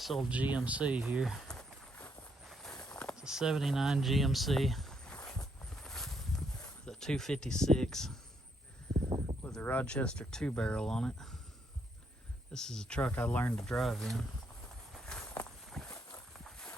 This old GMC here. It's a 79 GMC with a 256 with a Rochester 2-barrel on it. This is a truck I learned to drive in.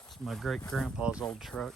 It's my great-grandpa's old truck.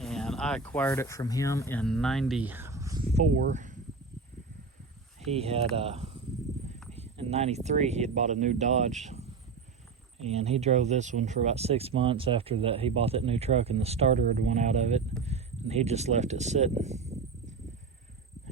And I acquired it from him in '94. He had in '93 he had bought a new Dodge, and he drove this one for about 6 months. After that, he bought that new truck and the starter had went out of it, and he just left it sitting.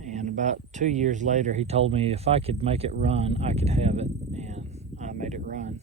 And about 2 years later, he told me if I could make it run, I could have it, and I made it run.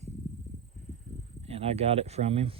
And I got it from him.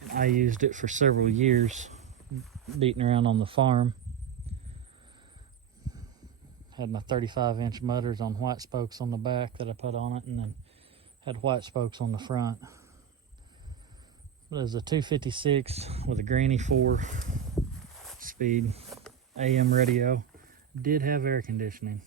And I used it for several years, beating around on the farm. Had my 35-inch mutters on white spokes on the back that I put on it, and then had white spokes on the front. It was a 256 with a Granny 4-speed AM radio. Did have air conditioning,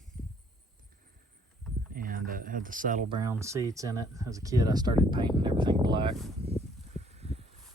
and had the saddle brown seats in it. As a kid, I started painting everything black.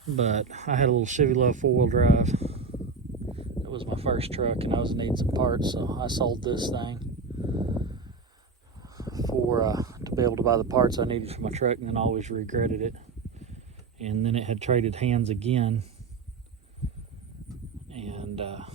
But I had a little Chevy Love 4-wheel drive. It was my first truck, and I was needing some parts, so I sold this thing for to be able to buy the parts I needed for my truck, and then I always regretted it. And then it had traded hands again, and a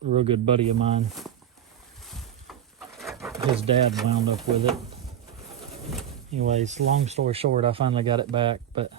real good buddy of mine, his dad wound up with it. Anyways, long story short, I finally got it back, but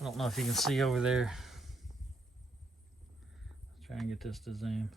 I don't know if you can see over there. Try and get this to zoom.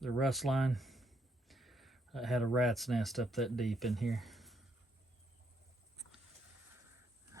The rust line, I had a rat's nest up that deep in here.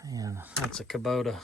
And that's a Kubota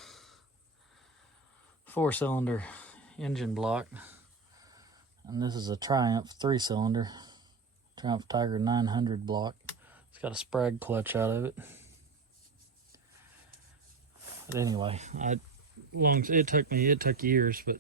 4-cylinder engine block. And this is a Triumph 3-cylinder, Triumph Tiger 900 block. It's got a Sprag clutch out of it. But anyway, it took years, but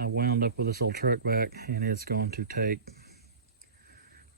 I wound up with this old truck back, and it's going to take,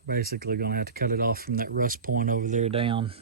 basically going to have to cut it off from that rust point over there down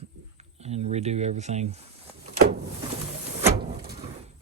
and redo everything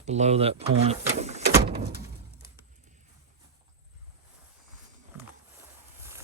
below that point.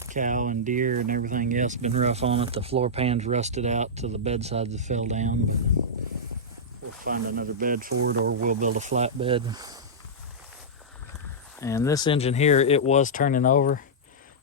Cow and deer and everything else been rough on it. The floor pans rusted out to the bedsides that fell down, but we'll find another bed for it, or we'll build a flat bed. And this engine here, it was turning over,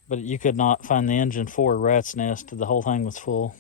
but you could not find the engine for a rat's nest. The whole thing was full.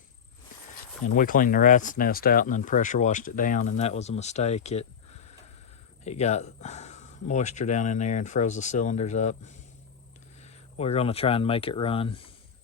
And we cleaned the rat's nest out and then pressure washed it down, and that was a mistake. It got moisture down in there and froze the cylinders up. We're going to try and make it run.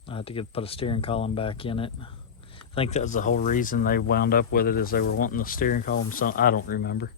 I had to put a steering column back in it. I think that was the whole reason they wound up with it, is they were wanting the steering column. So I don't remember.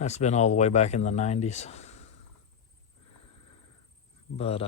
That's been all the way back in the 90s. But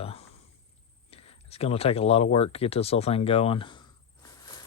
it's going to take a lot of work to get this whole thing going.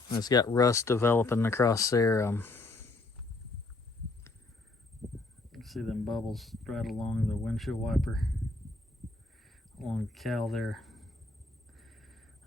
And it's got rust developing across there. You see them bubbles right along the windshield wiper, along the cowl there.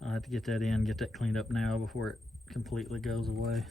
I'll have to get that in, get that cleaned up now before it completely goes away.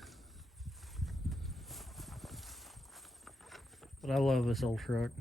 But I love this old truck.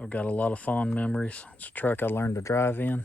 I've got a lot of fond memories. It's a truck I learned to drive in.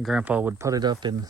Grandpa would put it up in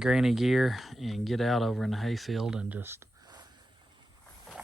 granny gear and get out over in the hayfield and just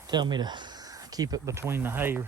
tell me to keep it between the hay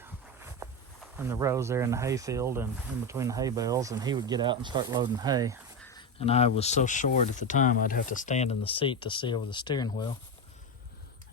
and the rows there in the hayfield and in between the hay bales, and he would get out and start loading hay. And I was so short at the time, I'd have to stand in the seat to see over the steering wheel.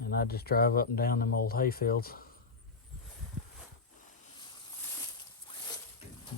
And I'd just drive up and down them old hayfields.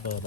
But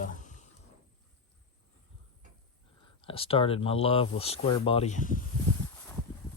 that started my love with square body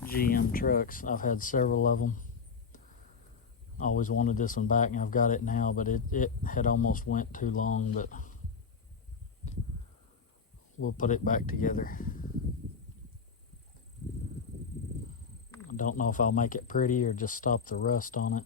GM trucks. I've had several of them. Always wanted this one back, and I've got it now, but it had almost went too long, but we'll put it back together. I don't know if I'll make it pretty or just stop the rust on it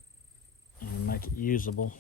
and make it usable.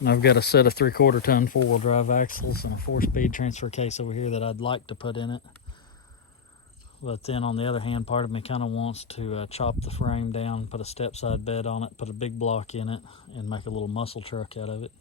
And I've got a set of 3/4 ton 4-wheel drive axles and a 4-speed transfer case over here that I'd like to put in it. But then on the other hand, part of me kind of wants to chop the frame down, put a step side bed on it, put a big block in it, and make a little muscle truck out of it.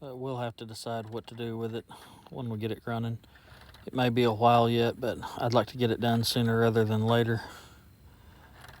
But we'll have to decide what to do with it when we get it running. It may be a while yet, but I'd like to get it done sooner rather than later.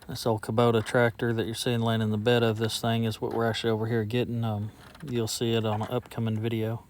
This old Kubota tractor that you're seeing laying in the bed of this thing is what we're actually over here getting. You'll see it on an upcoming video.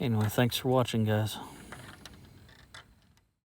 Anyway, thanks for watching, guys.